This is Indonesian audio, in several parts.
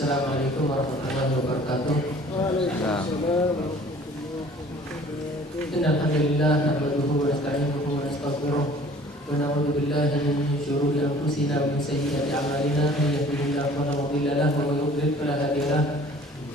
Assalamualaikum warahmatullahi wabarakatuh. Waalaikumsalam. Innalhamdulillah nahmaduhu wa nasta'inuhu wa nastaghfiruh wa na'udzu billahi min shururi anfusina wa min sayyiati a'malina may yahdihillahu fala mudilla lahu wa may yudlil fala hadiya lahu.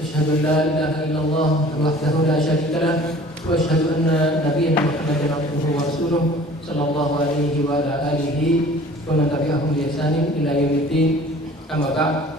Asyhadu an la ilaha illallah wahdahu la syarika lahu wa asyhadu anna nabiyyana Muhammadan abduhu wa rasuluh sallallahu alaihi wa ala alihi wa man tabi'ahum bi ihsanin ila yaumiddin. Amma ba'd.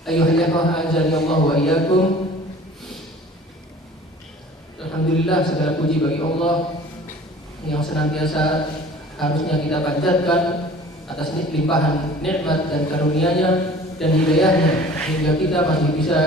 Ayyuhal ikhwah azani Allah wa iyyakum. Alhamdulillah, segala puji bagi Allah yang senantiasa harusnya kita panjatkan atas limpahan nikmat dan karunia-Nya dan hidayahnya hingga kita masih bisa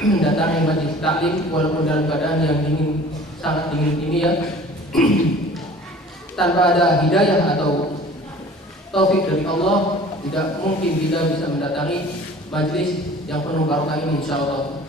mendatangi majelis taklim walaupun dalam keadaan yang dingin, sangat dingin ini ya. Tanpa ada hidayah atau taufik dari Allah, tidak mungkin kita bisa mendatangi majelis yang penuh barokah ini insyaallah.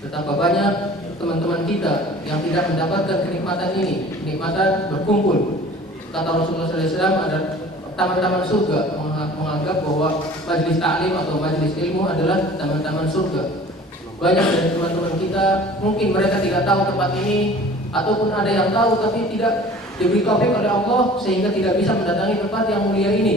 Betapa banyak teman-teman kita yang tidak mendapatkan kenikmatan ini, kenikmatan berkumpul. Kata Rasulullah SAW, ada taman-taman surga, menganggap bahwa majelis taklim atau majelis ilmu adalah taman-taman surga. Banyak dari teman-teman kita mungkin mereka tidak tahu tempat ini, ataupun ada yang tahu tapi tidak diberi taufik oleh Allah sehingga tidak bisa mendatangi tempat yang mulia ini.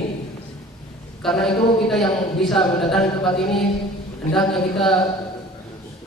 Karena itu kita yang bisa mendatangi tempat ini hendaknya kita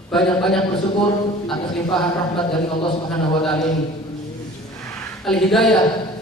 banyak-banyak bersyukur atas limpahan rahmat dari Allah Subhanahu wa taala ini. Al-hidayah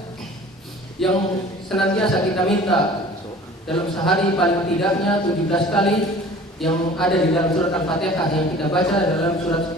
yang senantiasa kita minta dalam sehari paling tidaknya 17 kali yang ada di dalam surat Al-Fatihah yang kita baca dalam surat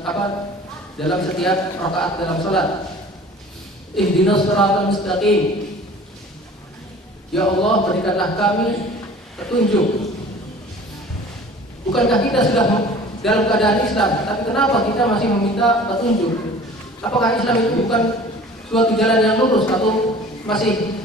dalam setiap rakaat dalam salat. Ihdinas shiratal mustaqim. Ya Allah, berikanlah kami petunjuk. Bukankah kita sudah dalam keadaan Islam, tapi kenapa kita masih meminta petunjuk? Apakah Islam itu bukan suatu jalan yang lurus, atau masih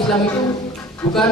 Islam itu bukan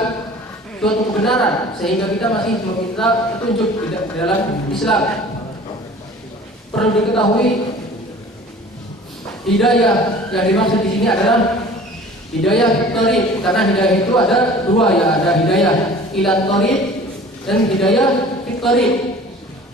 suatu kebenaran sehingga kita masih meminta petunjuk di dalam Islam? Perlu diketahui, hidayah yang dimaksud di sini adalah hidayah thariq, karena hidayah itu ada dua ya, ada hidayah ila thariq dan hidayah fit thariq.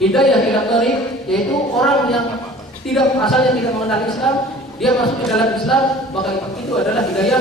Hidayah ila thariq yaitu orang yang asalnya tidak mengenal Islam, dia masuk ke dalam Islam, maka itu adalah hidayah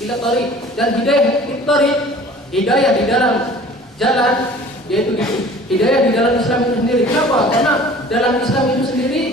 ila thariq. Dan hidayah fit thariq, hidayah di dalam jalan, yaitu hidayah di dalam Islam itu sendiri. Kenapa? Karena dalam Islam itu sendiri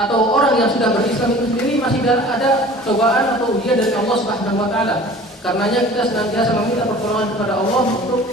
atau orang yang sudah berislam itu sendiri masih ada cobaan atau ujian dari Allah Subhanahu wa taala. Karenanya kita senantiasa meminta pertolongan kepada Allah untuk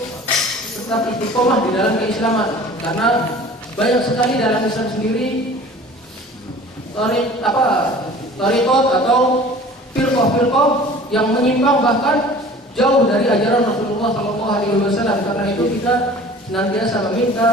tetap istiqomah di dalam keislaman. Karena banyak sekali dalam Islam sendiri tariqat atau firqah-firqah yang menyimpang bahkan jauh dari ajaran Rasulullah SAW. Karena itu kita senantiasa meminta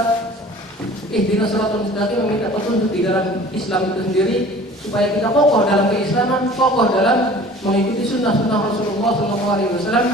ihdinas shiratal mustaqim, meminta petunjuk di dalam Islam itu sendiri supaya kita kokoh dalam keislaman, kokoh dalam mengikuti sunnah-sunnah Rasulullah SAW,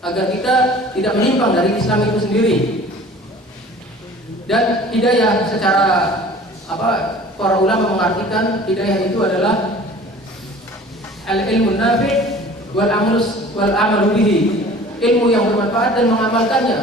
agar kita tidak menyimpang dari Islam itu sendiri. Dan hidayah secara para ulama mengartikan hidayah itu adalah al-ilmu nafi' wal amalu bihi, ilmu yang bermanfaat dan mengamalkannya.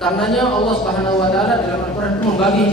Karenanya Allah Subhanahu wa taala dalam Al-Qur'an itu membagi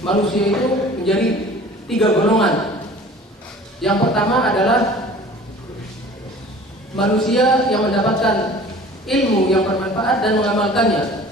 manusia itu menjadi 3 golongan. Yang pertama adalah manusia yang mendapatkan ilmu yang bermanfaat dan mengamalkannya.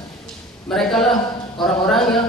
Mereka lah orang-orang yang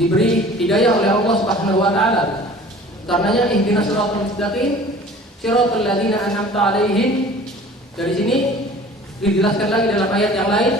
diberi hidayah oleh Allah Subhanahu wa taala. Karenanya ihdinas shiratal mustaqim, shiratal ladzina an'amta 'alaihim. Dari sini dijelaskan lagi dalam ayat yang lain,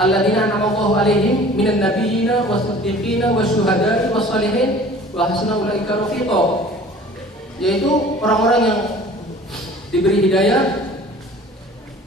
alladzina an'ama Allahu 'alaihim minan nabiyyina was-siddiqina wasyuhada'i was-shalihin wa hasuna ulaika rafiqa. Yaitu orang-orang yang diberi hidayah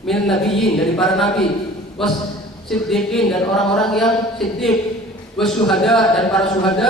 minan nabiyyin, dari para nabi, was-siddiqin, dan orang-orang yang siddiq, wasyuhada, dan para syuhada,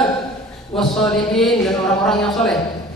was-shalihin, dan orang-orang yang saleh.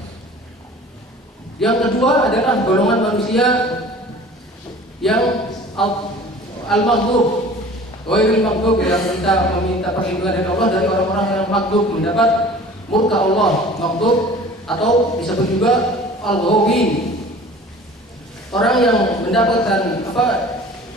Yang kedua adalah golongan manusia yang al-maghdub, ghairil maghdub, yang meminta perlindungan dari Allah dari orang-orang yang maghdub, mendapat murka Allah, maghdub, atau disebut juga al-ghawin. orang yang mendapatkan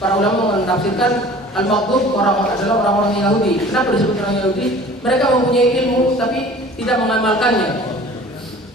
para ulama menafsirkan al-maghdub adalah orang-orang Yahudi. Kenapa disebut orang Yahudi? Mereka mempunyai ilmu tapi tidak mengamalkannya.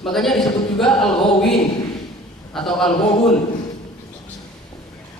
Makanya disebut juga al-ghawin atau al-ghawun.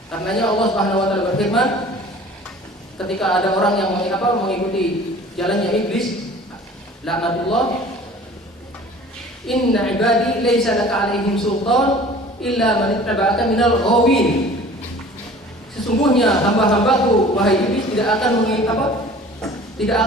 Karenanya Allah Subhanahu wa taala berfirman, ketika ada orang yang mengikuti jalannya iblis, laknatullah, inna ibadi laisa laka alaihim sultan illa man ittaba'aka minal ghawin. Sesungguhnya hamba-hambaku wahai iblis tidak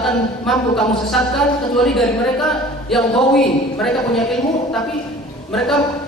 akan mampu kamu sesatkan kecuali dari mereka yang ghawin. Mereka punya ilmu tapi mereka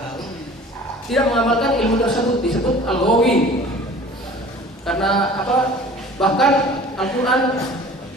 tidak mengamalkan ilmu tersebut, disebut al-ghawin. Karena bahkan Al-Quran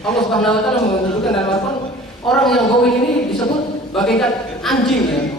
Allah Subhanahu wa taala menunjukkan dalam Al-Quran orang yang ghawin ini disebut bagaikan anjing ya.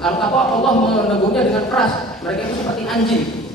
Allah menegurnya dengan keras, mereka itu seperti anjing.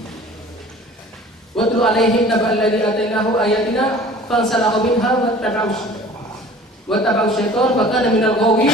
Watlu alaihim naba'al ladzi atainahu ayatina fansalakha minha wattaba'u syaitan fakana minal ghawin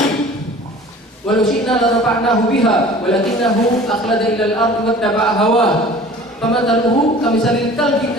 wa law syi'na la rafa'nahu biha walakinahu akhlada ila al-ardi wattaba'a hawahu famathaluhu kamisalil kalbi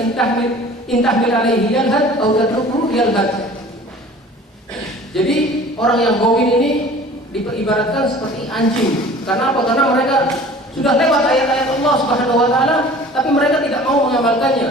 in tahmil alaihi yalhad aw tatrukuhu yalhad. Jadi orang yang ghawin ini diibaratkan seperti anjing. Karena apa? Karena mereka sudah lewat ayat-ayat Allah Subhanahu wa taala tapi mereka tidak mau mengamalkannya.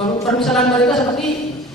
Permisalan mereka seperti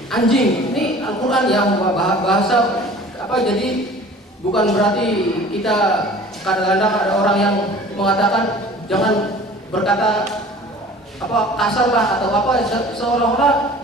anjing. Ini Al-Qur'an yang bahasa jadi bukan berarti kita kadang-kadang ada orang yang mengatakan jangan berkata kasar lah atau seolah-olah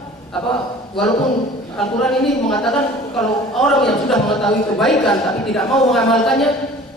walaupun Al-Quran ini mengatakan kalau orang yang sudah mengetahui kebaikan tapi tidak mau mengamalkannya,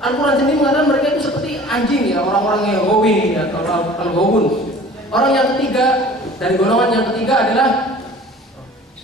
Al-Quran sendiri mengatakan mereka itu seperti anjing ya, orang-orang yang ghawin ya, atau al-ghawun. Orang yang ketiga dari golongan yang ketiga adalah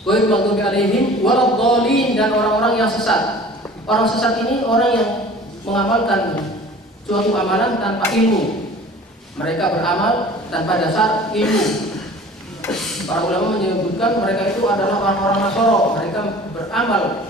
ghairil maghdubi alaihim waladhdallin, dan orang-orang yang sesat. Orang sesat ini orang yang mengamalkan suatu amalan tanpa ilmu. Mereka beramal tanpa dasar ilmu. Para ulama menyebutkan mereka itu adalah orang-orang Nasoro. Mereka beramal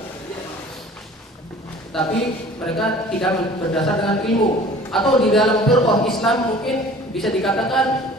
tapi mereka tidak berdasar dengan ilmu. Atau di dalam firqah Islam mungkin bisa dikatakan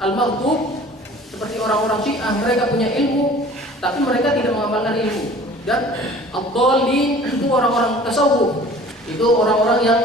al-maghdub seperti orang-orang Syiah, mereka punya ilmu tapi mereka tidak mengamalkan ilmu. Dan ad-dallin itu orang-orang tasawuf, itu orang-orang yang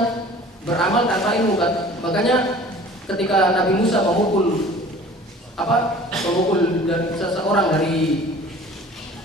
beramal tanpa ilmu kan. Makanya ketika Nabi Musa memukul dari seseorang dari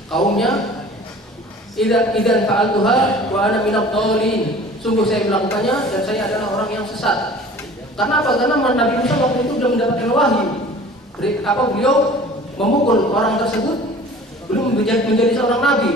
kaumnya, idzan fa'altuha wa ana minadh dhalin, sungguh saya melakukannya dan saya adalah orang yang sesat. Karena apa? Karena Nabi Musa waktu itu sudah mendapatkan wahyu. Beliau memukul orang tersebut belum menjadi seorang nabi,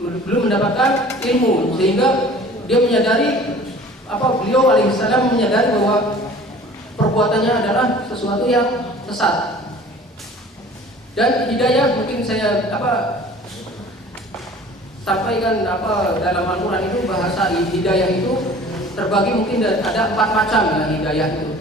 belum mendapatkan ilmu, sehingga dia menyadari beliau alaihissalam menyadari bahwa perbuatannya adalah sesuatu yang sesat. Dan hidayah mungkin saya sampaikan dalam Al-Quran itu bahasa hidayah itu terbagi mungkin ada 4 macam ya hidayah itu.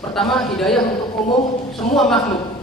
Pertama, hidayah untuk umum semua makhluk.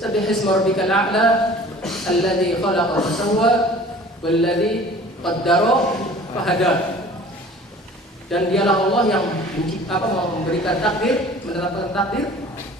Subbihisma rabbikal a'la alladzi khalaqa fasawwa walladzi qaddara fahada. Dan dialah Allah yang memberikan takdir, menetapkan takdir,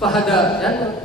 fahada, dan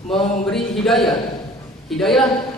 memberi hidayah. Hidayah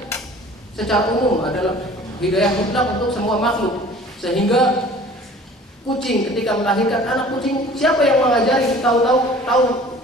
secara umum adalah hidayah mutlak untuk semua makhluk. Sehingga kucing ketika melahirkan anak kucing, siapa yang mengajari tahu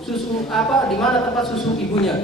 susu di mana tempat susu ibunya?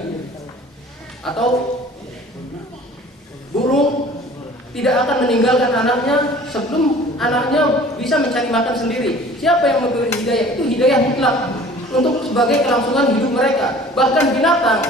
Atau burung tidak akan meninggalkan anaknya sebelum anaknya bisa mencari makan sendiri. Siapa yang memberi hidayah? Itu hidayah mutlak untuk sebagai kelangsungan hidup mereka. Bahkan binatang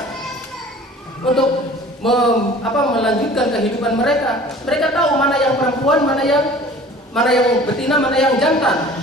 untuk melanjutkan kehidupan mereka. Mereka tahu mana yang perempuan, mana yang betina, mana yang jantan.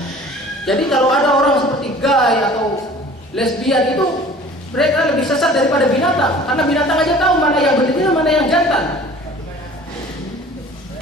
Jadi kalau ada orang seperti gay atau lesbian itu mereka lebih sesat daripada binatang, karena binatang aja tahu mana yang betina, mana yang jantan.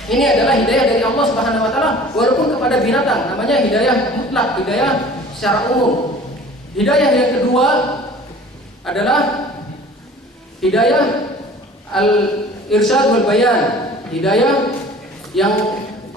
Ini adalah hidayah dari Allah Subhanahu wa taala walaupun kepada binatang, namanya hidayah mutlak, hidayah secara umum. Hidayah yang kedua adalah hidayah al-irsyad wal bayan. Hidayah yang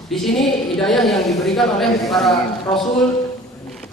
di sini hidayah yang diberikan oleh para rasul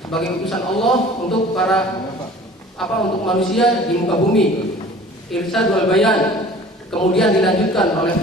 sebagai utusan Allah untuk untuk manusia di muka bumi. Irsyad wal bayan. Kemudian dilanjutkan oleh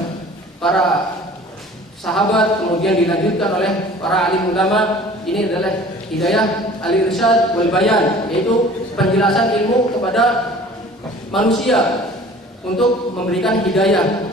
para sahabat, kemudian dilanjutkan oleh para alim ulama. Ini adalah hidayah al-irsyad wal bayan, yaitu penjelasan ilmu kepada manusia untuk memberikan hidayah.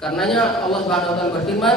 Karenanya Allah Subhanahu wa taala berfirman,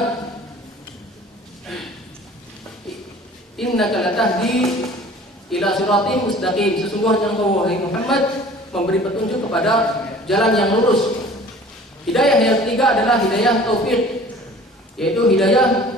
innaka latahdi ila siratim mustaqim. Sesungguhnya engkau wahai Muhammad memberi petunjuk kepada jalan yang lurus. Hidayah yang ketiga adalah hidayah taufik, yaitu hidayah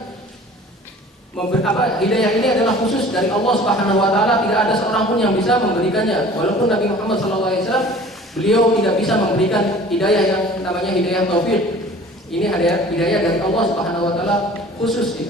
hidayah ini adalah khusus dari Allah Subhanahu wa taala, tidak ada seorang pun yang bisa memberikannya. Walaupun Nabi Muhammad SAW beliau tidak bisa memberikan hidayah yang namanya hidayah taufik. Ini hidayah dari Allah Subhanahu wa taala khusus ya.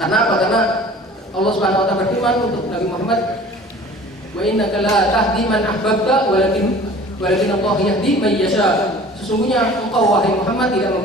Karena apa? Karena Allah Subhanahu wa taala berfirman untuk Nabi Muhammad, "Wa innaka la tahdi man ahbabta walakin Allah yahdi man yasha." Sesungguhnya engkau wahai Muhammad tidak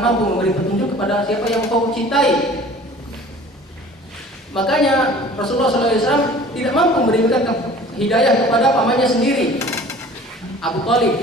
mampu memberi petunjuk kepada siapa yang engkau cintai. Makanya Rasulullah SAW tidak mampu memberikan hidayah kepada pamannya sendiri, Abu Thalib.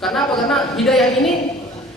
Karena apa? Karena hidayah ini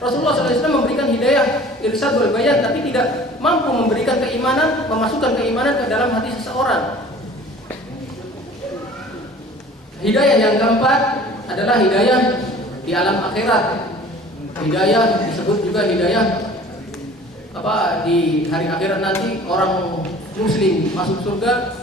Rasulullah SAW memberikan hidayah irsyad wal bayan, tapi tidak mampu memberikan keimanan, memasukkan keimanan ke dalam hati seseorang. Hidayah yang keempat adalah hidayah di alam akhirat. Hidayah disebut juga hidayah di hari akhirat nanti, orang muslim masuk surga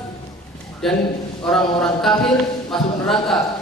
dan orang-orang kafir masuk neraka.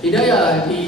Hidayah di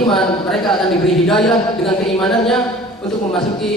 iman, mereka akan diberi hidayah dengan keimanannya untuk memasuki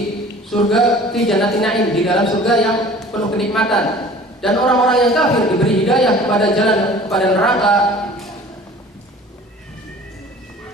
surga fi jannatin na'im, di dalam surga yang penuh kenikmatan. Dan orang-orang yang kafir diberi hidayah kepada neraka.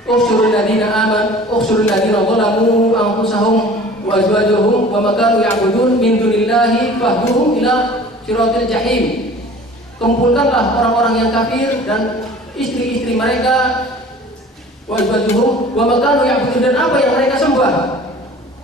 Ukhsurul ladina zalamu anfusahum wa azwajuhum wa ma kanu ya'budun min dunillahi fahduhum ila siratil jahim. Kumpulkanlah orang-orang yang kafir dan istri-istri mereka, wa azwajuhum wa ma kanu ya'budun, dan apa yang mereka sembah.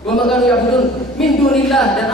Wa ma kanu ya'budun min dunillah, dan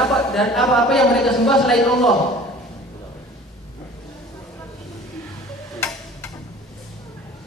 apa-apa yang mereka sembah selain Allah.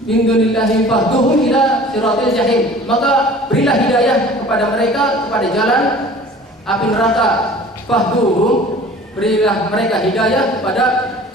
Min dunillahi fahduhum ila siratil jahim. Maka berilah hidayah kepada mereka kepada jalan api neraka. Fahduhum, berilah mereka hidayah kepada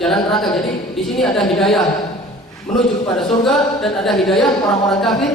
jalan neraka. Jadi di sini ada hidayah menuju kepada surga dan ada hidayah orang-orang kafir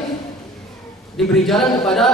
diberi jalan kepada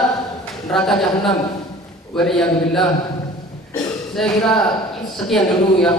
neraka jahanam. Waliyadzubillah. Saya kira sekian dulu yang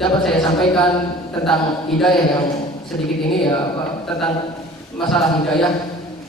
dapat saya sampaikan tentang hidayah yang sedikit ini ya, tentang masalah hidayah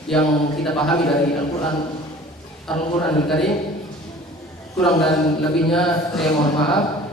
yang kita pahami dari Al-Qur'anul Karim. Kurang dan lebihnya saya mohon maaf.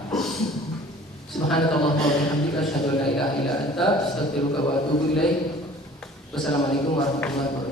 Subhanakallahumma wa bihamdika asyhadu an la ilaha illa anta astaghfiruka wa atubu ilaik. Wassalamualaikum warahmatullahi wabarakatuh.